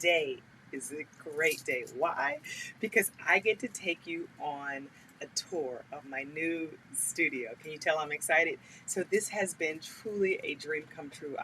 today is a great day. Why? Because I get to take you on a tour of my new studio. Can you tell I'm excited? So this has been truly a dream come true.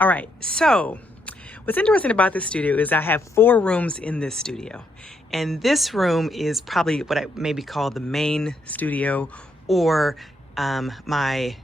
All right, so what's interesting about this studio is I have 4 rooms in this studio. And this room is probably what I maybe call the main studio, or my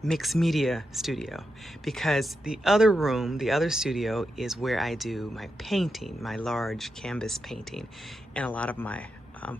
mixed media studio, because the other room, the other studio, is where I do my painting, my large canvas painting, and a lot of my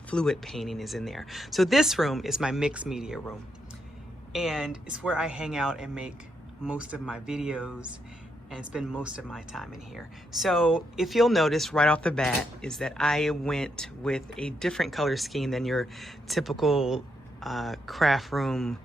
fluid painting is in there. So this room is my mixed media room, and it's where I hang out and make most of my videos and spend most of my time in here. So if you'll notice right off the bat is that I went with a different color scheme than your typical craft room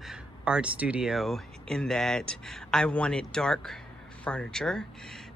art studio, in that I wanted dark furniture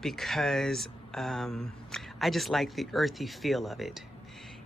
because I just like the earthy feel of it.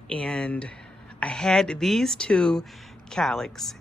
And I had these 2 Kallax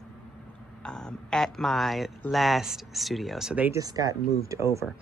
at my last studio, so they just got moved over.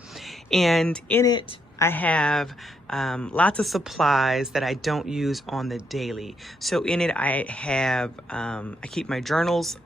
And in it I have lots of supplies that I don't use on the daily. So in it I have I keep my journals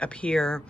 up here.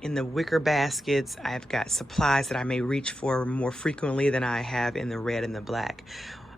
In the wicker baskets, I've got supplies that I may reach for more frequently than I have in the red and the black.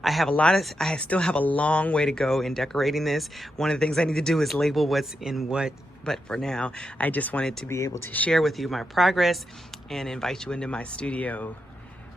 I still have a long way to go in decorating this. One of the things I need to do is label what's in what, but for now, I just wanted to be able to share with you my progress and invite you into my studio.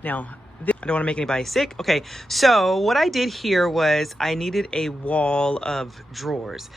Now, I don't want to make anybody sick. Okay, so what I did here was I needed a wall of drawers.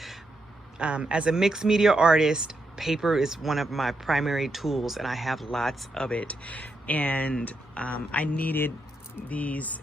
As a mixed media artist, paper is one of my primary tools, and I have lots of it. And I needed these,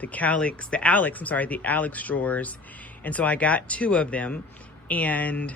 the Alex drawers. And so I got 2 of them, and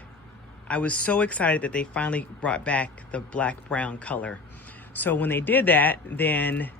I was so excited that they finally brought back the black brown color. So when they did that, then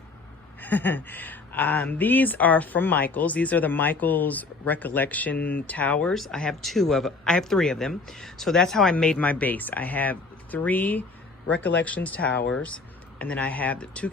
these are from Michaels. These are the Michaels Recollection Towers. I have 3 of them. So that's how I made my base. I have 3 Recollections Towers, and then I have the 2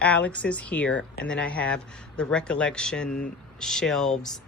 Alexes here, and then I have the Recollection shelves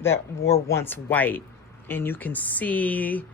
that were once white. And you can see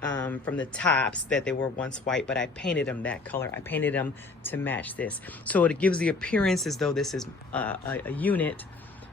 from the tops that they were once white, but I painted them that color. I painted them to match this. So it gives the appearance as though this is a unit.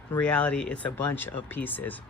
In reality, it's a bunch of pieces.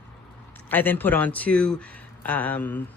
I then put on 2 Linman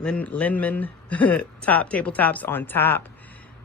tabletops on top.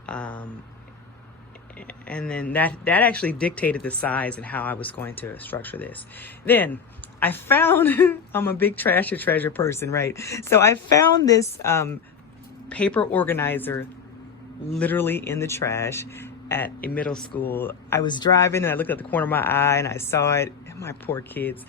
And then that actually dictated the size and how I was going to structure this. Then I found, I'm a big trash or treasure person, right? So I found this paper organizer literally in the trash at a middle school. I was driving and I looked at the corner of my eye and I saw it, and my poor kids.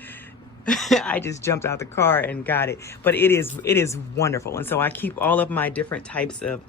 I just jumped out the car and got it. But it is wonderful. And so I keep all of my different types of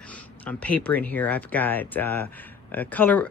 paper in here. I've got color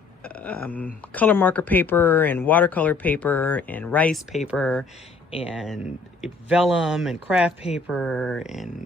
marker paper and watercolor paper and rice paper and vellum and craft paper and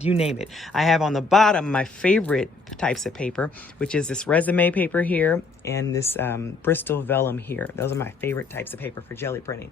you name it. I have on the bottom my favorite types of paper, which is this resume paper here and this Bristol vellum here. Those are my favorite types of paper for jelly printing.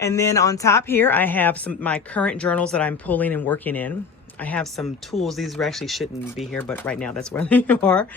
And then on top here, I have my current journals that I'm pulling and working in. I have some tools. These actually shouldn't be here, but right now that's where they are.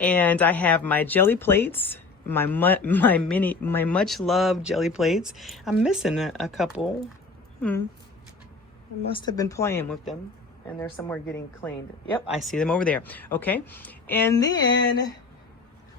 And I have my jelly plates, my much loved jelly plates. I'm missing a couple. I must have been playing with them, and they're somewhere getting cleaned. Yep, I see them over there. Okay. And then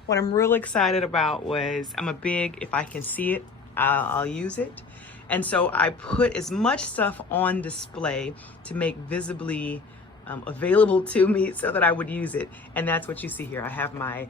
what I'm real excited about was if I can see it, I'll use it. And so I put as much stuff on display to make visibly available to me so that I would use it. And that's what you see here. I have my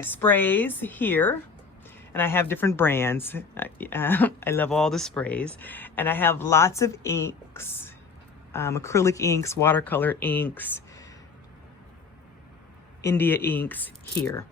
sprays here, and I have different brands. I love all the sprays. And I have lots of inks, acrylic inks, watercolor inks, India inks here.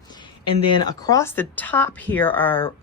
And then across the top here are,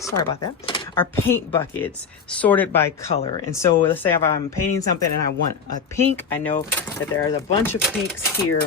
sorry about that, are paint buckets sorted by color. And so let's say if I'm painting something and I want a pink, I know that there's a bunch of pinks here.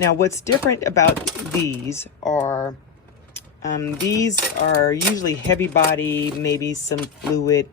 Now what's different about these are These are usually heavy body, maybe some fluid,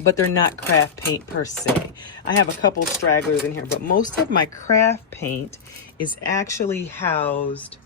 but they're not craft paint per se. I have a couple stragglers in here, but most of my craft paint is actually housed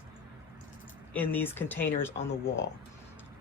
in these containers on the wall.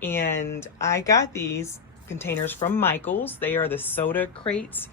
And I got these containers from Michaels. They are the soda crates,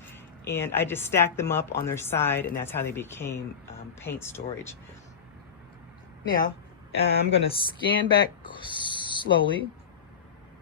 and I just stacked them up on their side, and that's how they became paint storage. Now, I'm gonna scan back slowly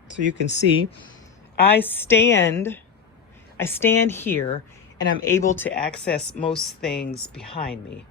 so you can see. I stand here, and I'm able to access most things behind me.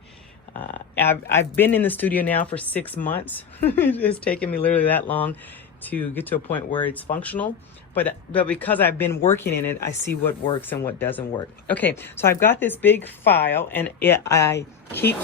I've been in the studio now for 6 months. It's taken me literally that long to get to a point where it's functional. But because I've been working in it, I see what works and what doesn't work. Okay, so I've got this big file, and I keep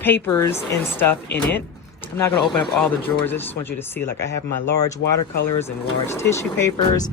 papers and stuff in it. I'm not gonna open up all the drawers. I just want you to see, like, I have my large watercolors and large tissue papers.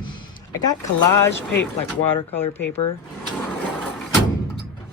I got collage paper, like watercolor paper.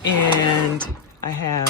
And I have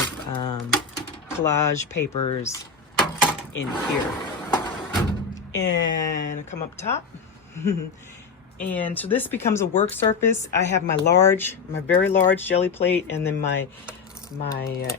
collage papers in here. And come up top. And so this becomes a work surface. I have my very large jelly plate, and then my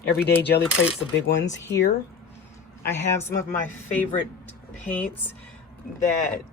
everyday jelly plates, the big ones here. I have some of my favorite paints that,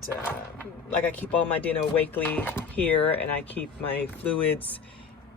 like, I keep all my Dino Wakley here, and I keep my fluids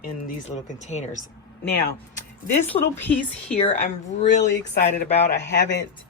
in these little containers. Now, this little piece here, I'm really excited about. I haven't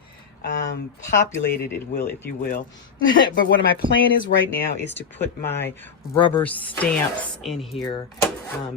populated it, if you will. But what my plan is right now is to put my rubber stamps in here,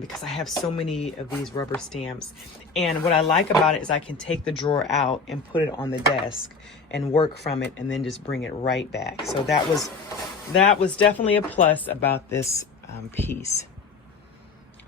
because I have so many of these rubber stamps. And what I like about it is I can take the drawer out and put it on the desk and work from it, and then just bring it right back. So that was definitely a plus about this piece.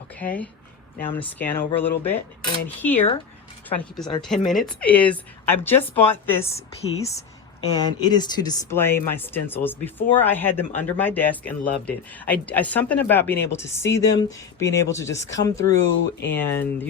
Okay, now I'm gonna scan over a little bit, and here, trying to keep this under 10 minutes, is I've just bought this piece, and it is to display my stencils. Before, I had them under my desk and loved it. I something about being able to see them, being able to just come through and,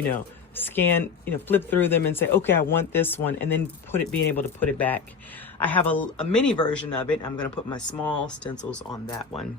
scan, flip through them and say, okay, I want this one, and then being able to put it back. I have a mini version of it. I'm gonna put my small stencils on that one.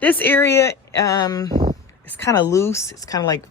This area is kind of loose. It's kind of like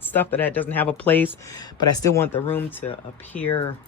stuff that doesn't have a place, but I still want the room to appear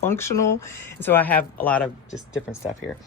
functional. And so I have a lot of just different stuff here.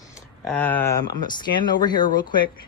I'm scanning over here real quick.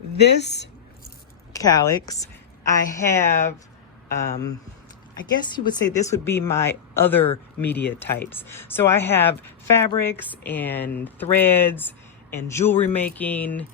This calyx, I have, I guess you would say this would be my other media types. So I have fabrics and threads and jewelry making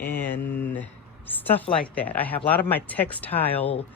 and stuff like that. I have a lot of my textile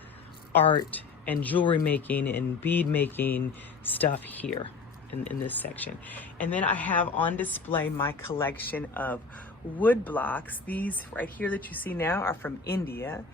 art and jewelry making and bead making stuff here in this section. And then I have on display my collection of wood blocks. These right here that you see now are from India,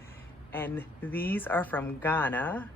and these are from Ghana,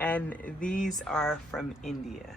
and these are from India.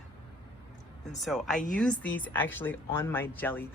And so I use these actually on my jelly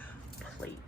plate.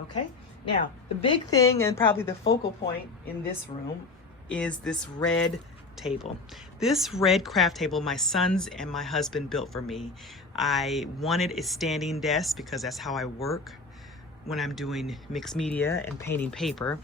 Okay, now the big thing, and probably the focal point in this room, is this red table. This red craft table my sons and my husband built for me. I wanted a standing desk because that's how I work when I'm doing mixed media and painting paper.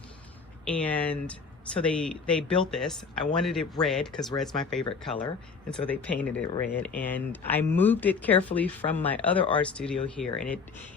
And so they built this. I wanted it red because red's my favorite color, and so they painted it red, and I moved it carefully from my other art studio here, and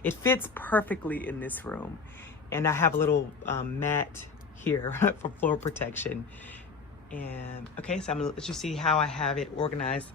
it fits perfectly in this room. And I have a little mat here for floor protection. And okay, so I'm gonna let you see how I have it organized.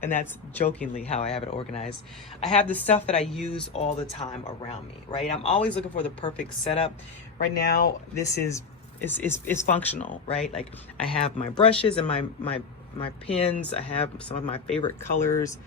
And that's jokingly how I have it organized. I have the stuff that I use all the time around me, right? I'm always looking for the perfect setup. Right now, this is functional, right? Like, I have my brushes and my pens. I have some of my favorite colors.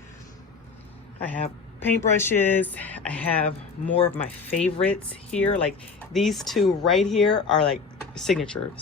I have paintbrushes. I have more of my favorites here. Like, these two right here are like signature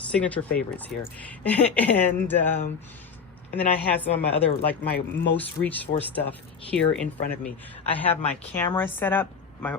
favorites here. And then I have some of my other, like, my most reached for stuff here in front of me. I have my camera set up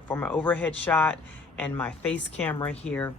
for my overhead shot and my face camera here.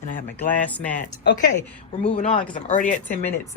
And I have my glass mat. Okay, we're moving on because I'm already at 10 minutes.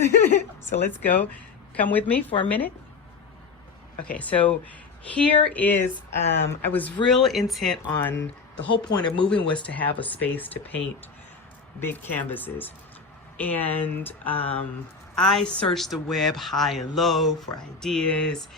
So let's go. Come with me for a minute. Okay, so Here is, I was real intent on, the whole point of moving was to have a space to paint big canvases. And I searched the web high and low for ideas.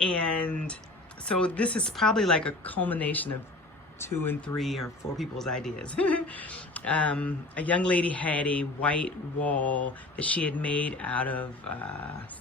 And so this is probably like a culmination of 2 and 3 or 4 people's ideas. A young lady had a white wall that she had made out of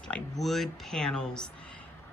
like wood panels,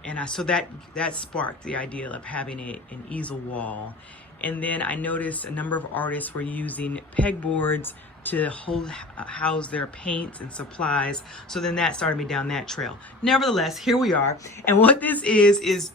and so that sparked the idea of having an easel wall. And then I noticed a number of artists were using pegboards to house their paints and supplies. So then that started me down that trail. Nevertheless, here we are. And what this is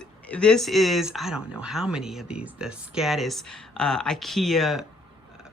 I don't know how many of these, the Scattis IKEA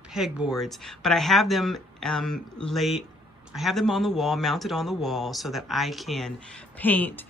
pegboards, but I have them I have them on the wall, mounted on the wall, so that I can paint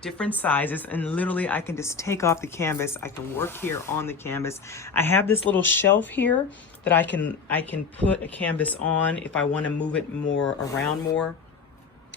different sizes, and literally I can just take off the canvas. I can work here on the canvas. I have this little shelf here that I can put a canvas on if I want to move it more around more.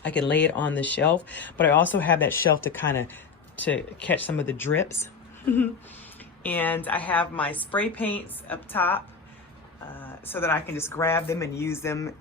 I can lay it on the shelf, but I also have that shelf to to catch some of the drips. And I have my spray paints up top so that I can just grab them and use them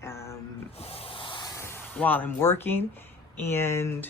while I'm working. And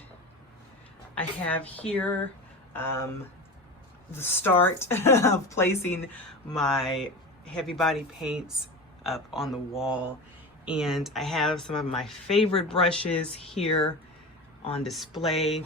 I have here the start of placing my heavy body paints up on the wall. And I have some of my favorite brushes here on display.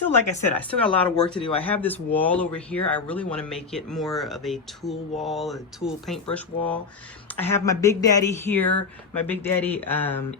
Like I said, I still got a lot of work to do. I have this wall over here. I really want to make it more of a tool wall, a tool paintbrush wall. I have my Big Daddy here, my Big Daddy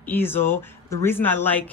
easel. The reason I like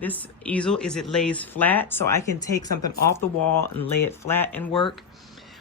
this easel is it lays flat, so I can take something off the wall and lay it flat and work.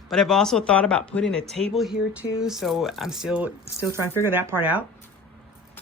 But I've also thought about putting a table here too, so I'm still trying to figure that part out.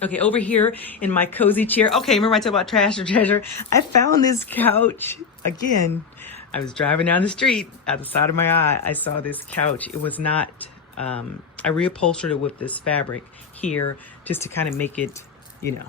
Okay, over here in my cozy chair. Okay, remember I talked about trash or treasure? I found this couch. Again, I was driving down the street, at the side of my eye, I saw this couch. It was not, I reupholstered it with this fabric here just to kind of make it, you know,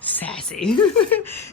sassy.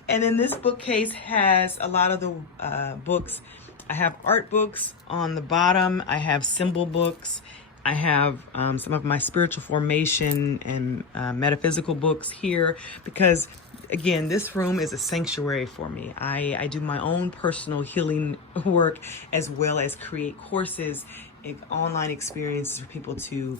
And then this bookcase has a lot of the books. I have art books on the bottom. I have symbol books. I have some of my spiritual formation and metaphysical books here because, again, this room is a sanctuary for me. I do my own personal healing work as well as create courses and online experiences for people to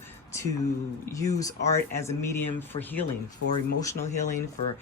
use art as a medium for healing, for emotional healing, for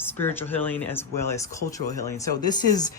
spiritual healing, as well as cultural healing. So this is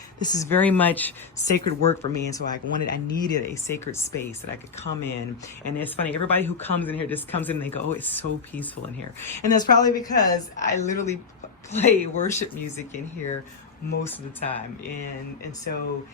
very much sacred work for me, and so I needed a sacred space that I could come in. And it's funny, everybody who comes in here just comes in and they go, oh, it's so peaceful in here. And that's probably because I literally play worship music in here most of the time, and so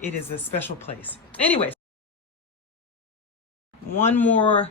it is a special place. Anyways, one more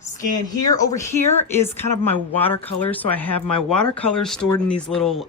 scan here. Over here is kind of my watercolors. So I have my watercolors stored in these little,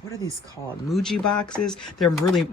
what are these called? Muji boxes. They're really,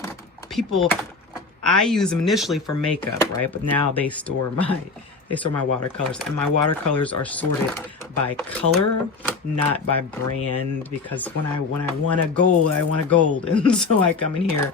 I use them initially for makeup, right? But now they store my watercolors, and my watercolors are sorted by color, not by brand, because when I want a gold, I want a gold. And so I come in here,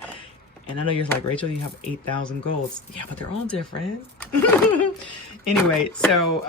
and I know you're like, Rachel, you have 8,000 golds. Yeah, but they're all different. Anyway, so,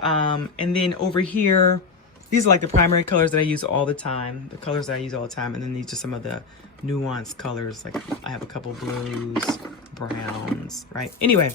and then over here, these are like the primary colors that I use all the time, the colors that I use all the time. And then these are some of the nuanced colors. Like I have a couple blues, browns, right? Anyway,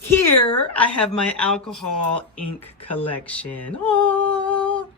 here I have my alcohol ink collection. Oh,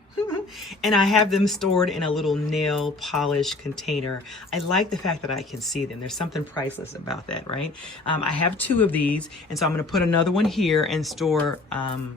and I have them stored in a little nail polish container. I like the fact that I can see them. There's something priceless about that, right? I have 2 of these, and so I'm going to put another one here and store my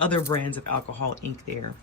other brands of alcohol ink there.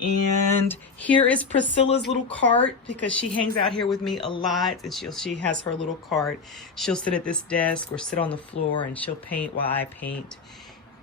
And here is Priscilla's little cart, because she hangs out here with me a lot, and she has her little cart. She'll sit at this desk or sit on the floor, and she'll paint while I paint.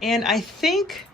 And I think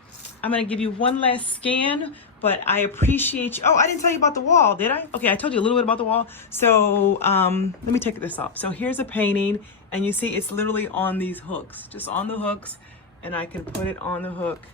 I'm going to give you one last scan, but I appreciate you. Oh, I didn't tell you about the wall, did I? Okay, I told you a little bit about the wall. So let me take this off. So here's a painting, and you see it's literally on these hooks, just on the hooks, and I can put it on the hook,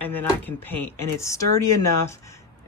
and then I can paint. And it's sturdy enough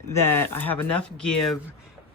that I have enough give,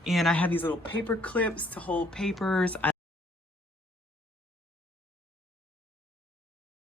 And I have these little paper clips to hold papers. I